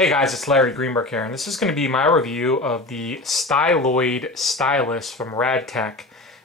Hey guys, it's Larry Greenberg here, and this is going to be my review of the Styloid Stylus from RadTech.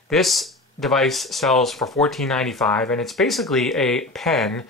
This device sells for $14.95, and it's basically a pen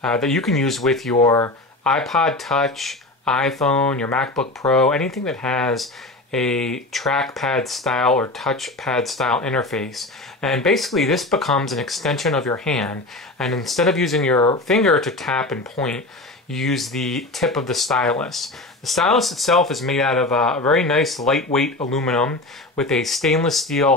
that you can use with your iPod Touch, iPhone, your MacBook Pro, anything that has a trackpad style or touchpad style interface. And basically this becomes an extension of your hand, and instead of using your finger to tap and point, you use the tip of the stylus. The stylus itself is made out of a very nice lightweight aluminum with a stainless steel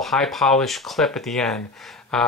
high polish clip at the end.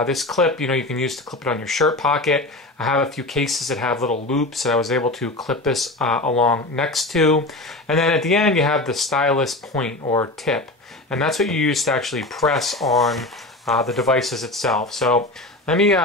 This clip, you can use to clip it on your shirt pocket. I have a few cases that have little loops that I was able to clip this along next to. And then at the end you have the stylus point or tip. And that's what you use to actually press on the devices itself. So let me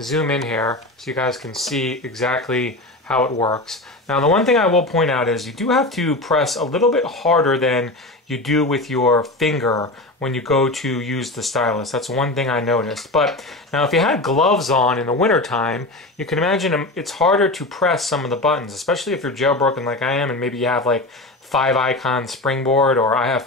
zoom in here so you guys can see exactly how it works. Now the one thing I will point out is you do have to press a little bit harder than you do with your finger when you go to use the stylus. That's one thing I noticed. But now if you had gloves on in the winter time, you can imagine it's harder to press some of the buttons, especially if you're jailbroken like I am and maybe you have like 5-icon springboard or I have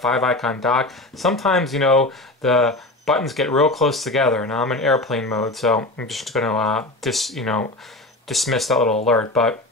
5-icon dock. Sometimes the buttons get real close together. Now I'm in airplane mode, so I'm just going to dismiss that little alert. But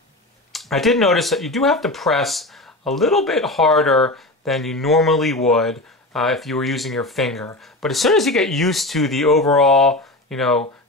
I did notice that you do have to press a little bit harder than you normally would if you were using your finger. But as soon as you get used to the overall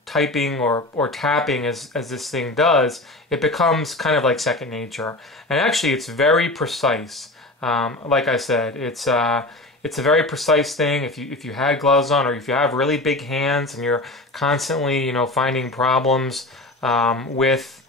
typing or tapping as this thing does, it becomes kind of like second nature. And actually it's very precise. Like I said, it's a very precise thing. If you had gloves on, or if you have really big hands and you're constantly finding problems with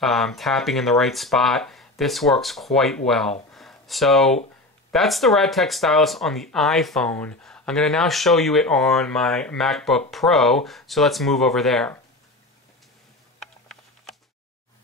tapping in the right spot, this works quite well. So that's the RadTech Stylus on the iPhone. I'm going to now show you it on my MacBook Pro, so let's move over there.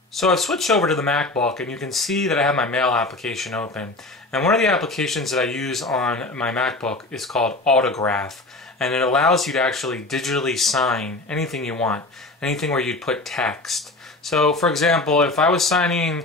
So I've switched over to the MacBook, and you can see that I have my mail application open. And one of the applications that I use on my MacBook is called Autograph, and it allows you to actually digitally sign anything you want, anything where you'd put text. So for example, if I was signing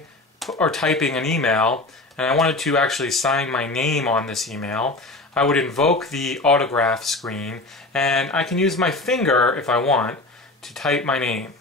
or typing an email and I wanted to actually sign my name on this email, I would invoke the autograph screen, and I can use my finger if I want to type my name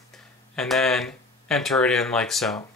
and then enter it in like so.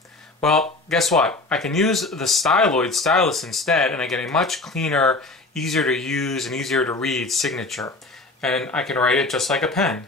Well, guess what? I can use the Styloid stylus instead, and I get a much cleaner, easier to use and easier to read signature. And I can write it just like a pen.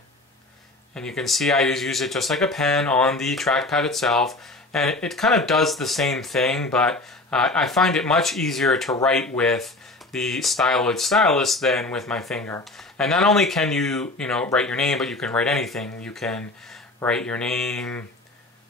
And you can see I use it just like a pen on the trackpad itself, and it kind of does the same thing, but I find it much easier to write with the Styloid stylus than with my finger. And not only can you, write your name, but you can write anything. You can write your name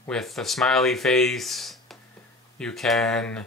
with the smiley face. You can,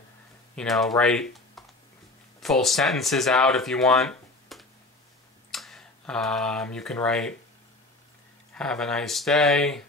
write full sentences out if you want. You can write, "Have a nice day."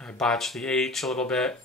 I botched the H a little bit.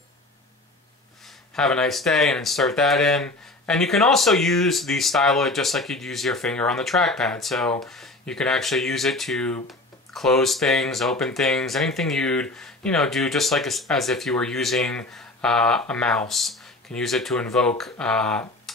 "Have a nice day," and insert that in. And you can also use the Styloid just like you'd use your finger on the trackpad. So you can actually use it to close things, open things, anything you'd do just like as if you were using a mouse. You can use it to invoke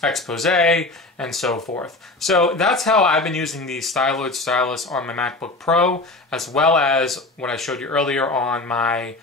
expose and so forth. So that's how I've been using the Styloid stylus on my MacBook Pro, as well as what I showed you earlier on my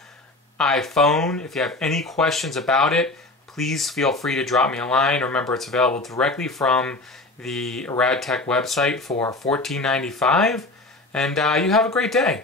iPhone. If you have any questions about it, please feel free to drop me a line. Remember, it's available directly from the RadTech website for $14.95, and you have a great day.